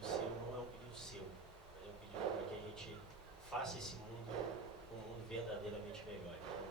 pedido seu, não é um pedido seu, mas é um pedido para que a gente faça esse mundo um mundo verdadeiramente melhor. Então,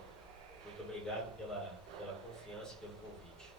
muito obrigado pela confiança e pelo convite.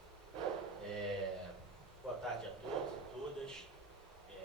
Boa tarde a todos e todas.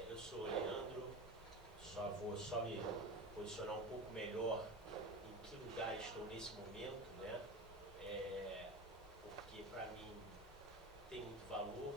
Eu sou o Leandro, vou só me posicionar um pouco melhor em que lugar estou nesse momento, né? Porque para mim tem muito valor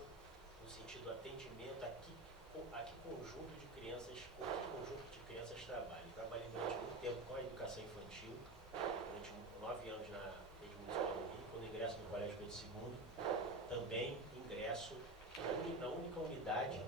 no sentido do atendimento a que conjunto de crianças, com que conjunto de crianças trabalho. Trabalhei durante muito tempo com a educação infantil, durante 9 anos na rede municipal do Rio. Quando ingresso no Colégio Pedro II, também ingresso na única unidade,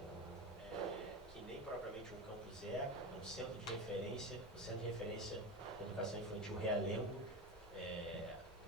que nem propriamente um campus é um centro de referência, o Centro de Referência da Educação Infantil Realengo,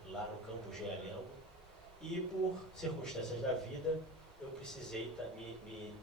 lá no campus Realengo. E por circunstâncias da vida, eu precisei me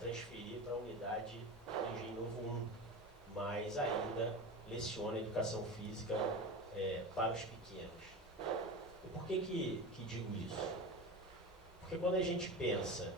transferir para a unidade do Engenho Novo 1, mas ainda leciono educação física para os pequenos. E por que digo isso? Porque quando a gente pensa,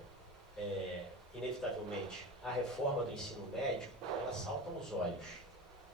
inevitavelmente, a reforma do ensino médio, ela salta aos olhos,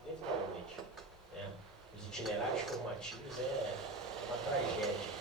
inevitavelmente. Né? Os itinerários formativos é uma tragédia.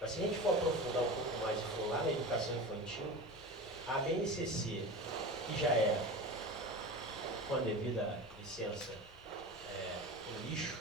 Mas se a gente for aprofundar um pouco mais e for lá na educação infantil, a BNCC, que já é, com a devida licença, um lixo,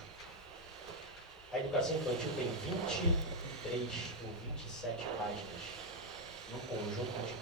a educação infantil tem 23 ou 27 páginas, num conjunto de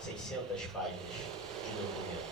600 páginas de documento.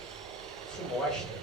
Isso mostra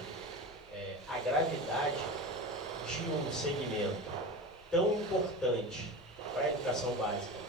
a gravidade de um segmento tão importante para a educação básica,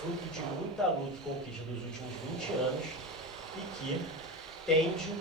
fruto de muita luta e conquista dos últimos 20 anos e que tende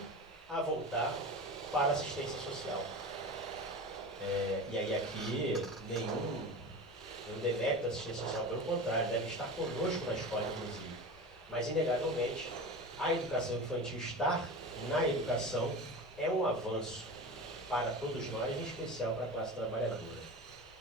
a voltar para a assistência social. E aí aqui nenhum demérito da assistência social, pelo contrário, deve estar conosco na escola, inclusive. Mas, inegavelmente, a educação infantil, estar na educação, é um avanço para todos nós, em especial para a classe trabalhadora.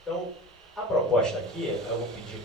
Então, a proposta aqui, eu vou pedir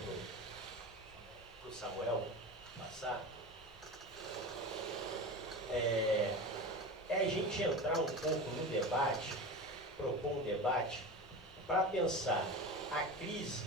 para o Samuel passar, é a gente entrar um pouco no debate, propor um debate, para pensar a crise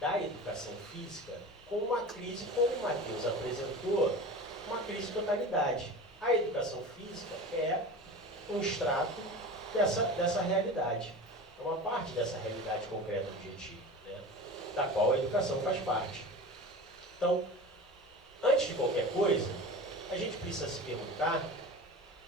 da educação física como uma crise, como o Matheus apresentou, uma crise de totalidade. A educação física é um extrato dessa realidade. É uma parte dessa realidade concreta objetiva, né, da qual a educação faz parte. Então, antes de qualquer coisa, a gente precisa se perguntar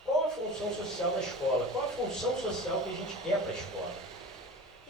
qual a função social da escola, qual a função social que a gente quer para a escola.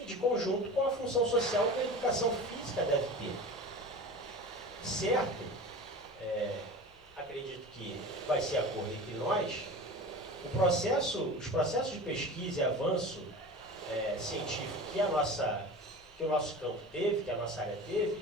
E, de conjunto, qual a função social que a educação física deve ter. Certo, acredito que vai ser acordo entre nós, os processos de pesquisa e avanço científico que o nosso campo teve, que a nossa área teve,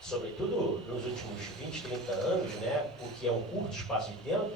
sobretudo nos últimos 20, 30 anos, né, o que é um curto espaço de tempo,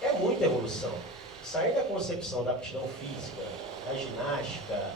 é muita evolução. Sair da concepção da aptidão física, da ginástica,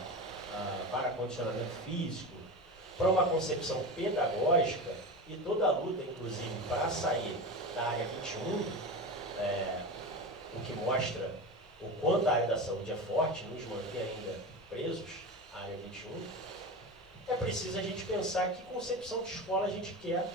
para condicionamento físico, para uma concepção pedagógica, e toda a luta, inclusive, para sair da área 21, o que mostra o quanto a área da saúde é forte, nos mantém ainda presos à área 21, é preciso a gente pensar que concepção de escola a gente quer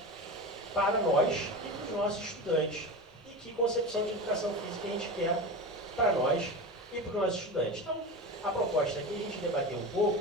para nós e para os nossos estudantes, e que concepção de educação física a gente quer para nós e para os nossos estudantes. Então, a proposta aqui é a gente debater um pouco,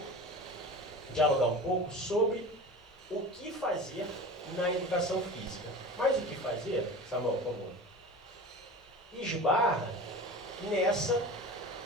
dialogar um pouco sobre o que fazer na educação física. Mas o que fazer, Samuel, por favor, esbarra nessa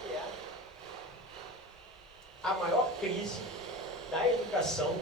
que é a maior crise da educação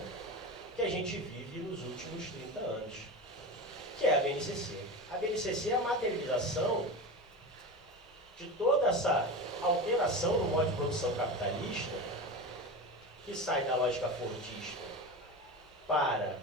que a gente vive nos últimos 30 anos, que é a BNCC. A BNCC é a materialização de toda essa alteração no modo de produção capitalista, que sai da lógica fordista para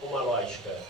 uma lógica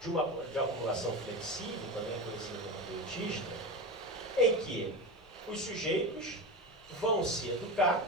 de acumulação flexível, também conhecida como biotista, em que os sujeitos vão se educar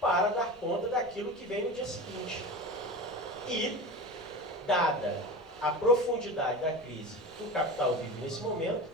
para dar conta daquilo que vem no dia seguinte. E, dada a profundidade da crise que o capital vive nesse momento,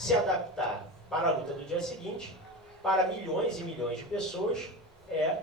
se adaptar para a luta do dia seguinte, para milhões e milhões de pessoas, é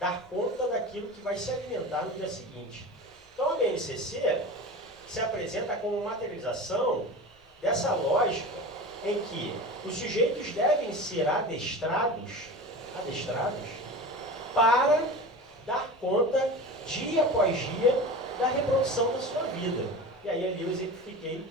dar conta daquilo que vai se alimentar no dia seguinte. Então a BNCC se apresenta como materialização dessa lógica em que os sujeitos devem ser adestrados para dar conta, dia após dia, da reprodução da sua vida. E aí ali eu exemplifiquei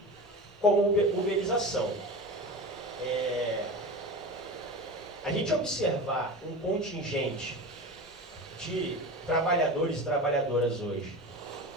como uberização. A gente observar um contingente de trabalhadores e trabalhadoras hoje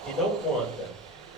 que dão conta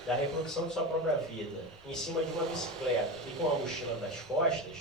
da reprodução de sua própria vida em cima de uma bicicleta e com a mochila das costas,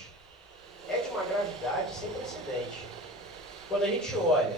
é de uma gravidade sem precedente. Quando a gente olha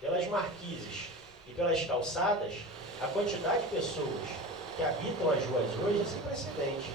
pelas marquises e pelas calçadas, a quantidade de pessoas que habitam as ruas hoje é sem precedente.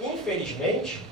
Infelizmente,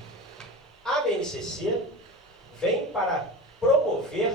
a BNCC vem para promover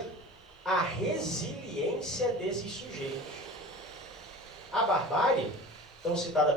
a resiliência desses sujeitos. A barbárie, tão citada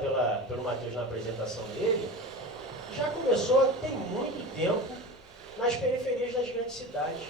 pelo Matheus na apresentação dele, já começou tem muito tempo nas periferias das grandes cidades.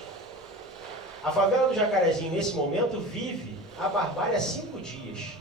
A favela do Jacarezinho, nesse momento, vive a barbárie há 5 dias.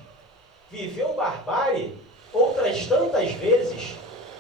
Viveu barbárie outras tantas vezes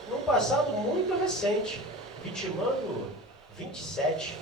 num passado muito recente, vitimando 27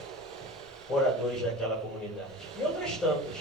moradores daquela comunidade. E outras tantas.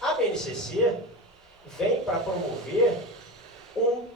A BNCC vem para promover um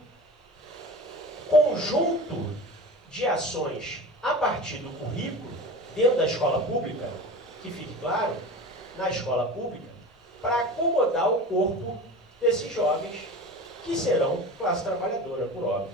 conjunto de ações a partir do currículo, dentro da escola pública, que fique claro, na escola pública, para acomodar o corpo desses jovens que serão classe trabalhadora, por óbvio.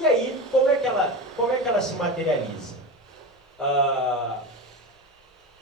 E aí, como é que ela se materializa?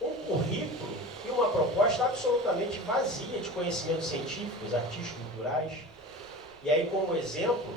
Um currículo e uma proposta absolutamente vazia de conhecimentos científicos, artísticos, culturais. E aí, como exemplo,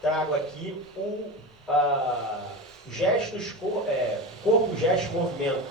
trago aqui o corpo, gesto, movimento,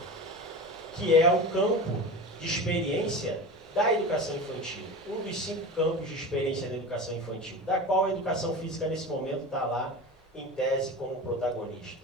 que é o campo de experiência da educação infantil. Um dos 5 campos de experiência da educação infantil, da qual a educação física, nesse momento, está lá, em tese, como protagonista.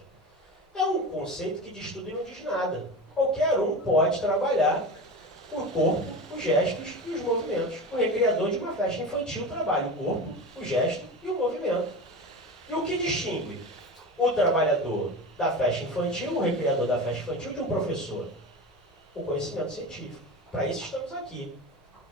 É um conceito que diz tudo e não diz nada. Qualquer um pode trabalhar o corpo, os gestos e os movimentos. O recreador de uma festa infantil trabalha o corpo, o gesto e o movimento. E o que distingue o trabalhador da festa infantil, o recreador da festa infantil, de um professor? O conhecimento científico. Para isso estamos aqui.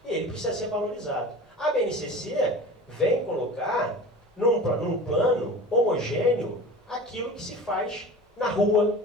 E ele precisa ser valorizado. A BNCC vem colocar num plano homogêneo aquilo que se faz na rua,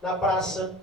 na praça,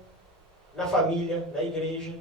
na família, na igreja,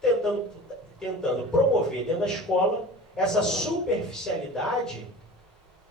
tentando promover dentro da escola essa superficialidade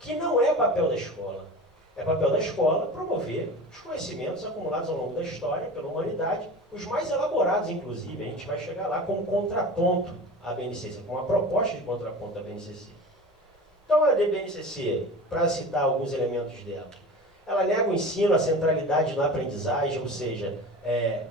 que não é papel da escola. É papel da escola promover os conhecimentos acumulados ao longo da história, pela humanidade, os mais elaborados, inclusive, a gente vai chegar lá como contraponto à BNCC, com uma proposta de contraponto à BNCC. Então, a BNCC, para citar alguns elementos dela, ela nega o ensino, a centralidade na aprendizagem, ou seja,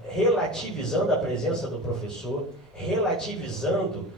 relativizando a presença do professor, relativizando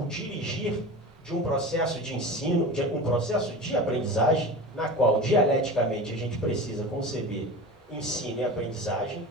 o dirigir de um processo de ensino, de um processo de aprendizagem, na qual, dialeticamente, a gente precisa conceber ensino e aprendizagem.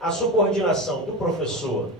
A subordinação do professor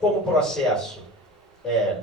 como processo,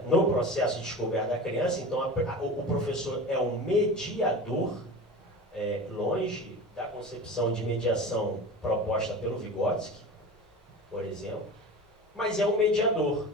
no processo de descoberta da criança, então o professor é um mediador, longe da concepção de mediação proposta pelo Vygotsky, por exemplo, mas é um mediador.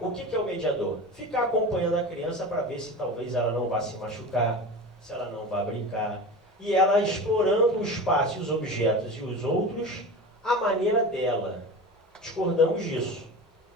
O que é o mediador? Ficar acompanhando a criança para ver se talvez ela não vá se machucar, se ela não vai brincar, e ela explorando o espaço, os objetos e os outros, à maneira dela. Discordamos disso.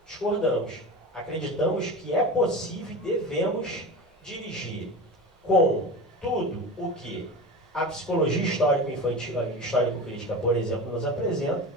Discordamos. Acreditamos que é possível e devemos dirigir com tudo o que a psicologia histórico-infantil, a histórico-crítica, por exemplo, nos apresenta,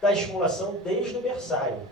da estimulação desde o berçário.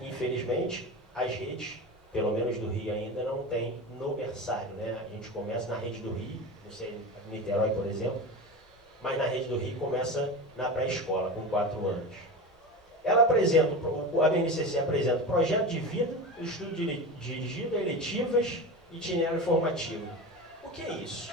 Infelizmente, as redes, pelo menos do Rio ainda, não tem no berçário, né? A gente começa na rede do Rio, não sei, Niterói, por exemplo, mas na rede do Rio começa na pré-escola, com 4 anos. Ela apresenta, a BNCC apresenta projeto de vida, estudo dirigido, eletivas, itinerário formativo. O que é isso?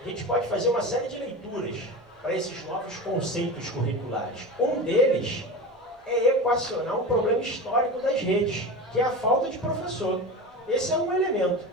a gente pode fazer uma série de leituras para esses novos conceitos curriculares. Um deles é equacionar um problema histórico das redes, que é a falta de professor. Esse é um elemento.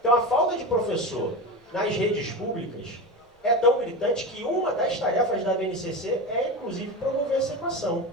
Então, a falta de professor nas redes públicas é tão gritante que uma das tarefas da BNCC é, inclusive, promover essa equação.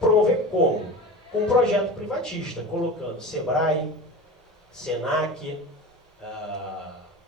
Promover como? Com um projeto privatista, colocando SEBRAE, SENAC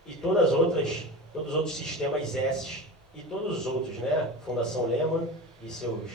e todos os outros sistemas S e todos os outros, né? Fundação Lehman e seus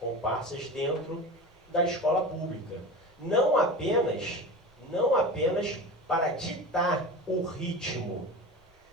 comparsas dentro da escola pública. Não apenas para ditar o ritmo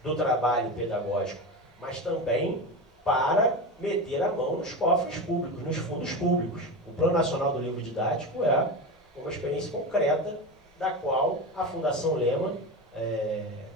do trabalho pedagógico, mas também para meter a mão nos cofres públicos, nos fundos públicos. O Plano Nacional do Livro Didático é uma experiência concreta da qual a Fundação Lehman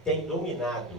tem dominado.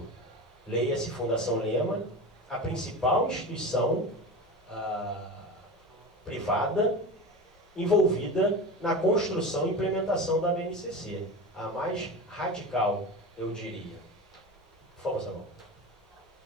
Leia-se Fundação Lehman, a principal instituição privada envolvida na construção e implementação da BNCC. A mais radical, eu diria. Por favor, Samuel.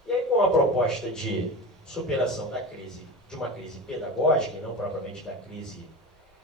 E aí, com a proposta de superação da crise, de uma crise pedagógica, e não propriamente da crise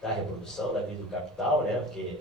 da reprodução, da crise do capital, né? Porque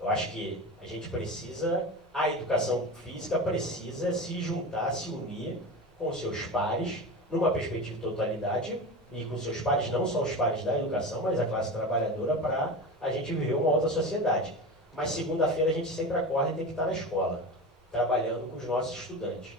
eu acho que a gente precisa, a educação física precisa se juntar, se unir com seus pares, numa perspectiva de totalidade, e com seus pares, não só os pares da educação, mas a classe trabalhadora, para a gente viver uma outra sociedade. Mas segunda-feira a gente sempre acorda e tem que estar na escola, trabalhando com os nossos estudantes.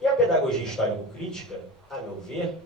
E a pedagogia histórico-crítica, a meu ver,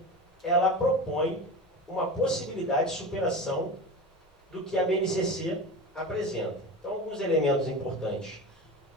ela propõe uma possibilidade de superação do que a BNCC apresenta. Então, alguns elementos importantes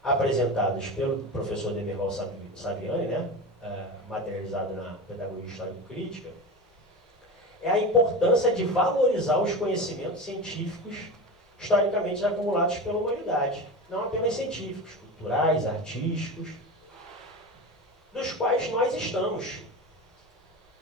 apresentados pelo professor Demerval Saviani, né, materializado na pedagogia histórico-crítica, é a importância de valorizar os conhecimentos científicos historicamente acumulados pela humanidade. Não apenas científicos, culturais, artísticos, dos quais nós estamos.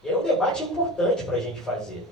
E é um debate importante para a gente fazer.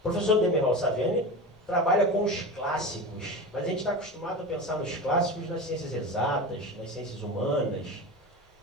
O professor Demerval Saviani trabalha com os clássicos, mas a gente está acostumado a pensar nos clássicos nas ciências exatas, nas ciências humanas,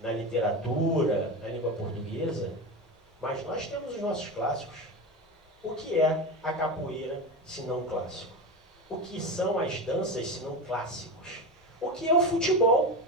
na literatura, na língua portuguesa, mas nós temos os nossos clássicos. O que é a capoeira, se não clássico? O que são as danças, se não clássicos? O que é o futebol,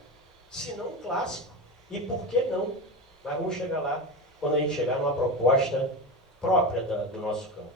se não clássico? E por que não? Mas vamos chegar lá, quando a gente chegar numa proposta própria do nosso campo.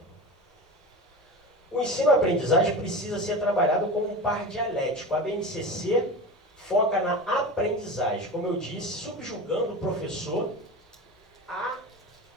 O ensino-aprendizagem precisa ser trabalhado como um par dialético. A BNCC foca na aprendizagem, como eu disse, subjugando o professor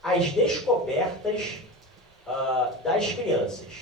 às descobertas das crianças.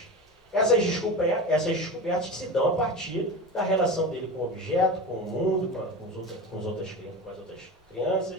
Essas descobertas que se dão a partir da relação dele com o objeto, com o mundo, com as outras crianças,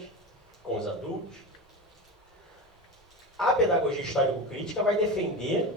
com os adultos. A pedagogia histórico-crítica vai defender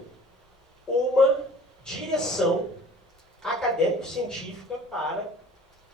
uma direção acadêmico-científica para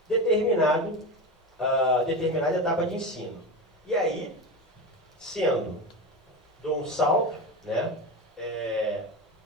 determinada etapa de ensino. E aí, dou um salto, né?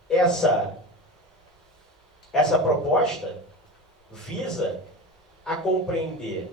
Essa proposta visa a compreender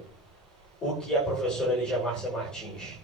o que a professora Lígia Márcia Martins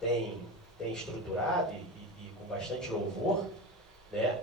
tem estruturado e com bastante louvor, né?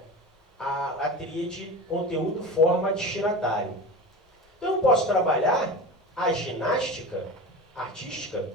A tríade conteúdo, forma, destinatário. Então, eu posso trabalhar a ginástica artística,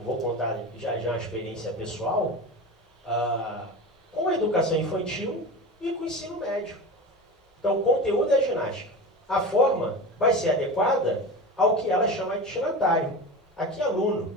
vou contar já uma experiência pessoal, com a educação infantil e com o ensino médio. Então, o conteúdo é a ginástica. A forma vai ser adequada ao que ela chama de destinatário. Aqui, aluno,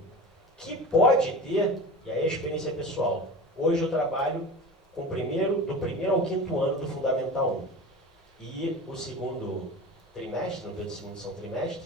que pode ter, e aí a experiência pessoal. Hoje eu trabalho do primeiro ao quinto ano do Fundamental 1. E o segundo trimestre, no período segundo são trimestres,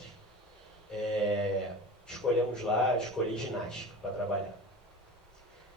escolhi ginástica para trabalhar.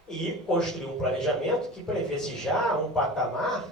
E construí um planejamento que prevê-se já um patamar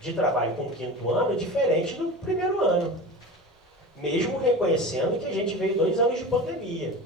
de trabalho com o quinto ano diferente do primeiro ano. Mesmo reconhecendo que a gente veio 2 anos de pandemia.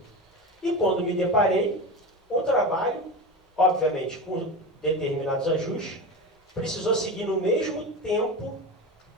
E quando me deparei, o trabalho, obviamente, com determinados ajustes, precisou seguir no mesmo tempo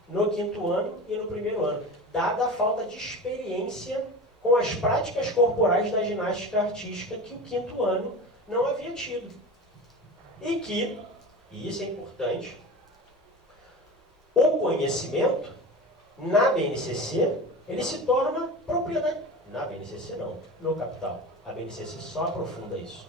no quinto ano e no primeiro ano, dada a falta de experiência com as práticas corporais da ginástica artística que o quinto ano não havia tido. E que, e isso é importante, o conhecimento, na BNCC, ele se torna propriedade... Na BNCC não, no capital. A BNCC só aprofunda isso.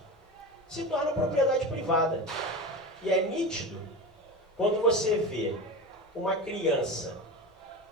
Se torna propriedade privada. E é nítido, quando você vê uma criança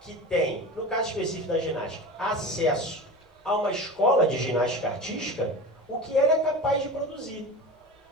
que tem, no caso específico da ginástica, acesso a uma escola de ginástica artística, o que ela é capaz de produzir.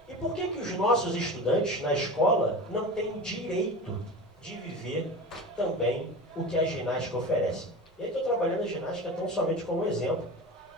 E por que que os nossos estudantes na escola não têm o direito de viver também o que a ginástica oferece? E aí estou trabalhando a ginástica tão somente como exemplo,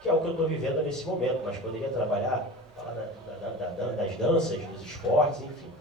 que é o que eu estou vivendo nesse momento, mas poderia trabalhar, falar das danças, dos esportes, enfim.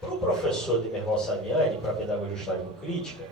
Para o professor Demerval Samiani, para a Pedagogia Histórico-Crítica,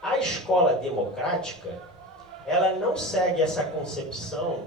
a escola democrática, ela não segue essa concepção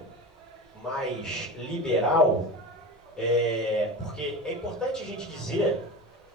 mais liberal, porque é importante a gente dizer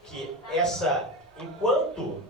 que enquanto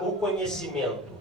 o conhecimento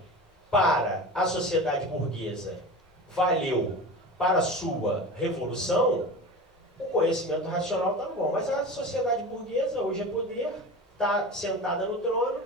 para a sociedade burguesa valeu para a sua revolução, o conhecimento racional está bom. Mas a sociedade burguesa hoje é poder, está sentada no trono,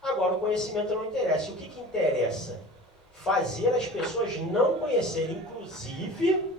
agora o conhecimento não interessa. E o que interessa? Fazer as pessoas não conhecerem, inclusive,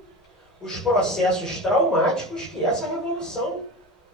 os processos traumáticos que essa revolução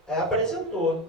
apresentou.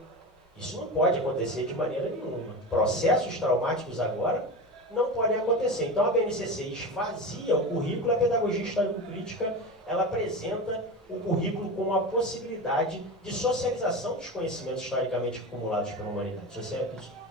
Isso não pode acontecer de maneira nenhuma. Processos traumáticos agora não podem acontecer. Então a BNCC esvazia o currículo, a Pedagogia Histórico-Crítica, ela apresenta o currículo como a possibilidade de socialização dos conhecimentos historicamente acumulados pela humanidade.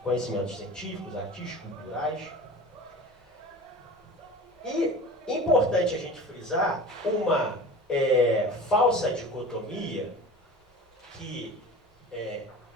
Conhecimentos científicos, artísticos, culturais. E importante a gente frisar uma falsa dicotomia que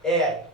é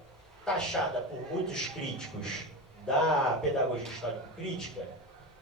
taxada por muitos críticos da pedagogia histórico-crítica,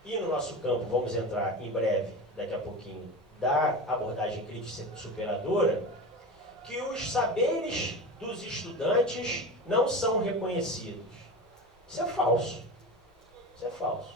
e no nosso campo vamos entrar em breve, daqui a pouquinho, da abordagem crítica superadora, que os saberes dos estudantes não são reconhecidos. Isso é falso. Isso é falso.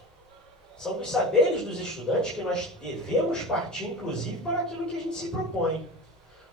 São dos saberes dos estudantes que nós devemos partir, inclusive, para aquilo que a gente se propõe.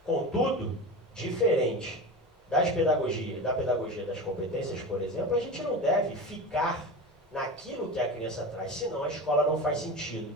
Contudo, diferente da pedagogia das competências, por exemplo, a gente não deve ficar naquilo que a criança traz, senão a escola não faz sentido.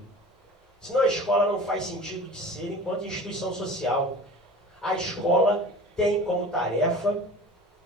Senão a escola não faz sentido de ser enquanto instituição social. A escola tem como tarefa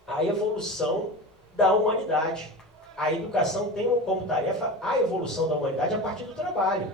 a evolução da humanidade. A educação tem como tarefa a evolução da humanidade a partir do trabalho.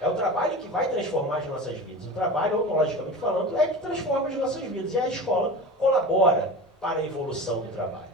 É o trabalho que vai transformar as nossas vidas. O trabalho, ontologicamente falando, é que transforma as nossas vidas. E a escola colabora para a evolução do trabalho.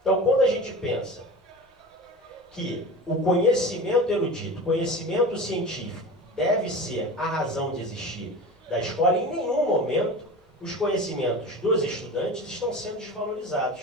Então, quando a gente pensa que o conhecimento erudito, o conhecimento científico, deve ser a razão de existir da escola, em nenhum momento os conhecimentos dos estudantes estão sendo desvalorizados.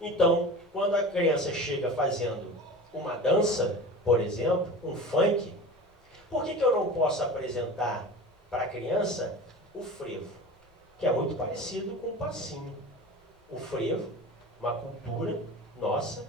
Então, quando a criança chega fazendo uma dança, por exemplo, um funk, por que eu não posso apresentar para a criança o frevo, que é muito parecido com o passinho? O frevo, uma cultura nossa,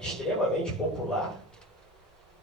extremamente popular,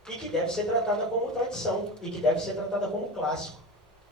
e que deve ser tratada como tradição, e que deve ser tratada como clássico.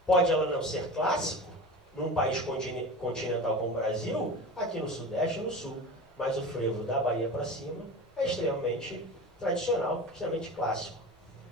Pode ela não ser clássico num país continental como o Brasil, aqui no Sudeste e no Sul, mas o frevo da Bahia para cima é extremamente tradicional, extremamente clássico.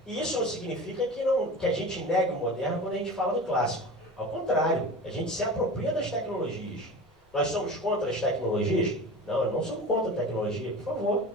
E isso não significa que a gente negue o moderno quando a gente fala do clássico. Ao contrário, a gente se apropria das tecnologias. Nós somos contra as tecnologias? Não, eu não sou contra a tecnologia, por favor.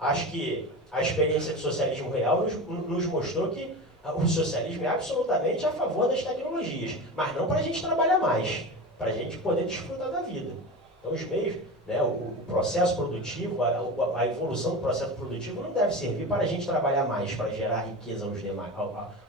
Acho que a experiência do socialismo real nos mostrou que o socialismo é absolutamente a favor das tecnologias, mas não para a gente trabalhar mais, para a gente poder desfrutar da vida. Então, os meios, o processo produtivo, a evolução do processo produtivo não deve servir para a gente trabalhar mais, para gerar riqueza aos demais,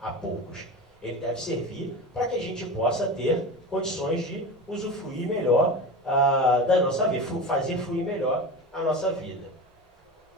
a poucos. Ele deve servir para que a gente possa ter condições de usufruir melhor da nossa vida, fazer fluir melhor a nossa vida.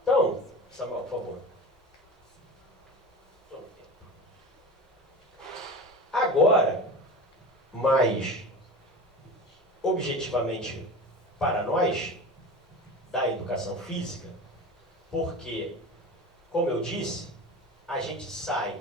Então, Samuel, por favor. Agora, mais objetivamente para nós, da educação física, porque, como eu disse, a gente sai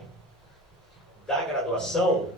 da graduação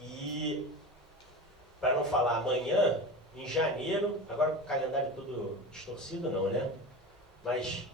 e, para não falar amanhã, em janeiro, agora o calendário todo distorcido não, né? Mas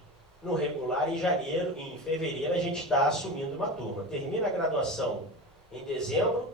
no regular, em janeiro, em fevereiro, a gente está assumindo uma turma. Termina a graduação em dezembro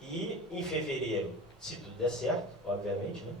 e em fevereiro, se tudo der certo, obviamente, né?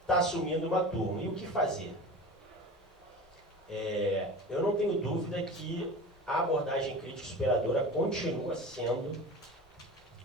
Está assumindo uma turma. E o que fazer? Eu não tenho dúvida que a abordagem crítica superadora continua sendo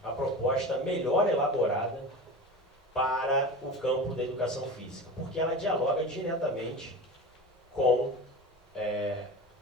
a proposta melhor elaborada para o campo da educação física, porque ela dialoga diretamente com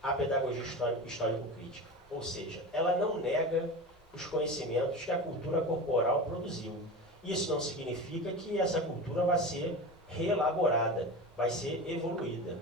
a pedagogia histórico-crítica. Ou seja, ela não nega os conhecimentos que a cultura corporal produziu. Isso não significa que essa cultura vai ser reelaborada, vai ser evoluída.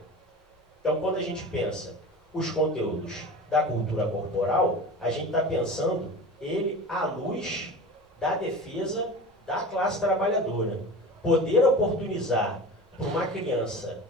Então, quando a gente pensa os conteúdos da cultura corporal, a gente está pensando ele à luz da defesa da classe trabalhadora. Poder oportunizar para uma criança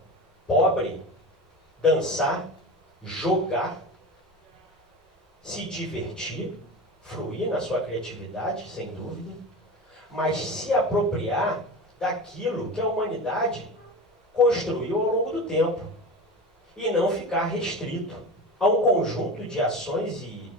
pobre dançar, jogar, se divertir, fruir na sua criatividade, sem dúvida, mas se apropriar daquilo que a humanidade construiu ao longo do tempo e não ficar restrito a um conjunto de ações e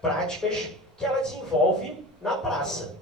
práticas que ela desenvolve na praça,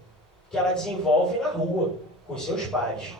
que ela desenvolve na rua, com seus pares.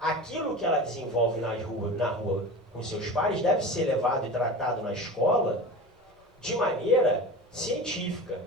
Aquilo que ela desenvolve na rua com seus pares deve ser levado e tratado na escola de maneira científica,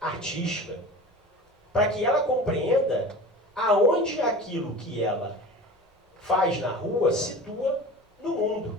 artística, para que ela compreenda aonde aquilo que ela faz na rua situa no mundo,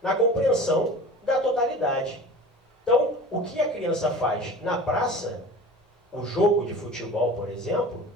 na compreensão da totalidade. Então, o que a criança faz na praça, o jogo de futebol, por exemplo,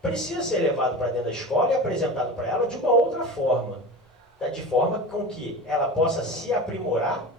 precisa ser levado para dentro da escola e apresentado para ela de uma outra forma, de forma com que ela possa se aprimorar,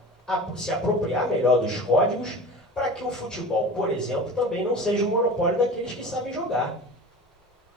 se apropriar melhor dos códigos, para que o futebol, por exemplo, também não seja um monopólio daqueles que sabem jogar.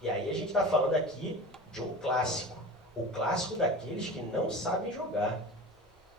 E aí a gente está falando aqui de um clássico, o clássico daqueles que não sabem jogar.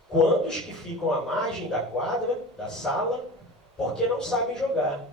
Quantos que ficam à margem da quadra, da sala, porque não sabem jogar?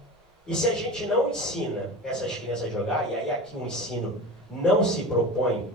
E se a gente não ensina essas crianças a jogar, e aí aqui um ensino não se propõe,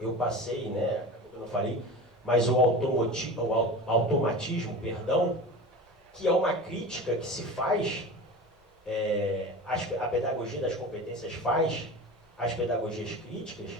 eu passei, né, eu não falei, mas o automatismo, que é uma crítica que se faz, a pedagogia das competências faz, as pedagogias críticas,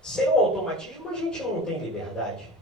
sem o automatismo a gente não tem liberdade.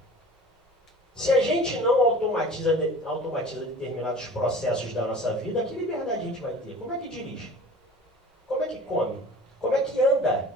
Se a gente não automatiza determinados processos da nossa vida, que liberdade a gente vai ter? Como é que dirige? Como é que come? Como é que anda?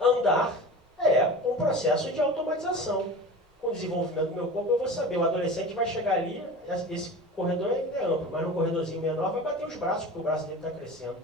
Andar é um processo de automatização. Com o desenvolvimento do meu corpo, eu vou saber. O adolescente vai chegar ali, esse corredor ainda é amplo, mas num corredorzinho menor vai bater os braços, porque o braço dele está crescendo.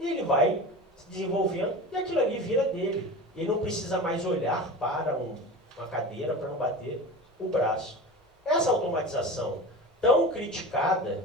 E ele vai se desenvolvendo e aquilo ali vira dele. Ele não precisa mais olhar para uma cadeira para não bater o braço. Essa automatização tão criticada,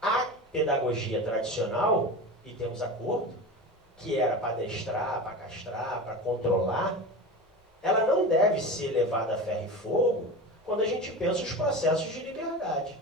a pedagogia tradicional, e temos acordo, que era para adestrar, para castrar, para controlar, ela não deve ser levada a ferro e fogo quando a gente pensa os processos de liberdade,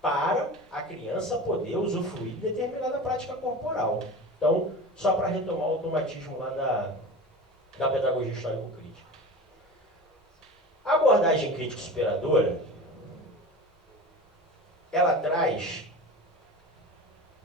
para a criança poder usufruir de determinada prática corporal. Então, só para retomar o automatismo lá da pedagogia histórico-crítica. A abordagem crítico-superadora, ela traz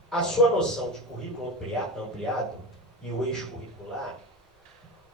a sua noção de currículo ampliado e o eixo curricular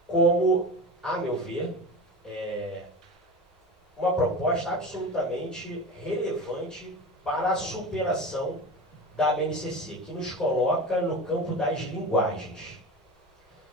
como, a meu ver, uma proposta absolutamente relevante para a superação da BNCC, que nos coloca no campo das linguagens.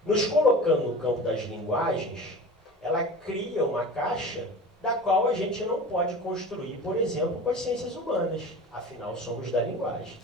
Nos colocando no campo das linguagens, ela cria uma caixa da qual a gente não pode construir, por exemplo, com as ciências humanas. Afinal, somos da linguagem.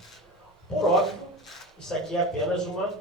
Por óbvio, isso aqui é apenas uma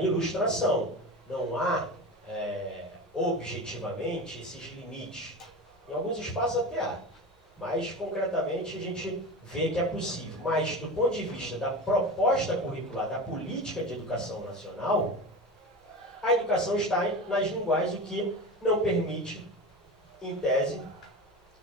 ilustração. Não há, objetivamente, esses limites. Em alguns espaços até há. Mas, concretamente, a gente vê que é possível. Mas, do ponto de vista da proposta curricular, da política de educação nacional, a educação está nas linguagens, o que não permite, em tese,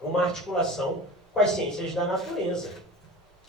uma articulação com as ciências da natureza.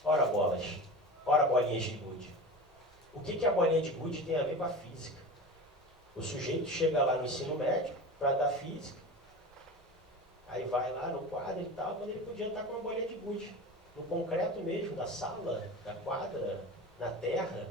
Ora bolas, ora bolinhas de gude. O que a bolinha de gude tem a ver com a física? O sujeito chega lá no ensino médio para dar física, aí vai lá no quadro e tal, quando ele podia estar com uma bolinha de gude. No concreto mesmo, da sala, da quadra, na terra,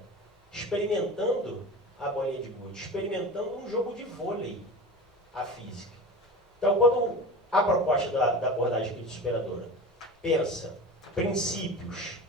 experimentando a bolinha de gude, experimentando um jogo de vôlei, a física. Então, quando a proposta da abordagem aqui de superadora pensa princípios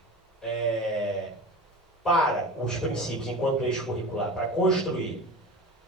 para os princípios enquanto eixo curricular, para construir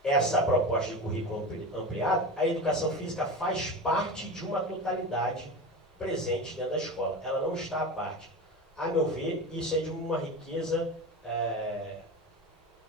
essa proposta de currículo ampliado, a educação física faz parte de uma totalidade presente dentro da escola. Ela não está à parte. A meu ver, isso é de uma riqueza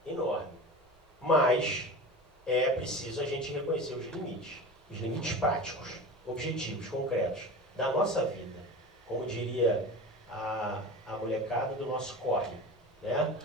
enorme. Mas é preciso a gente reconhecer os limites práticos, objetivos, concretos da nossa vida. Como diria a molecada do nosso corre, né?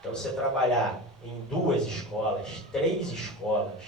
Então, você trabalhar em 2 escolas, 3 escolas,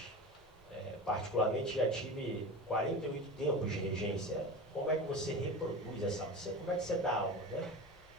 particularmente já tive 48 tempos de regência. Como é que você reproduz essa aula? Como é que você dá aula, né?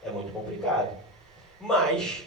É muito complicado. Mas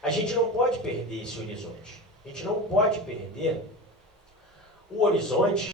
a gente não pode perder esse horizonte. A gente não pode perder o horizonte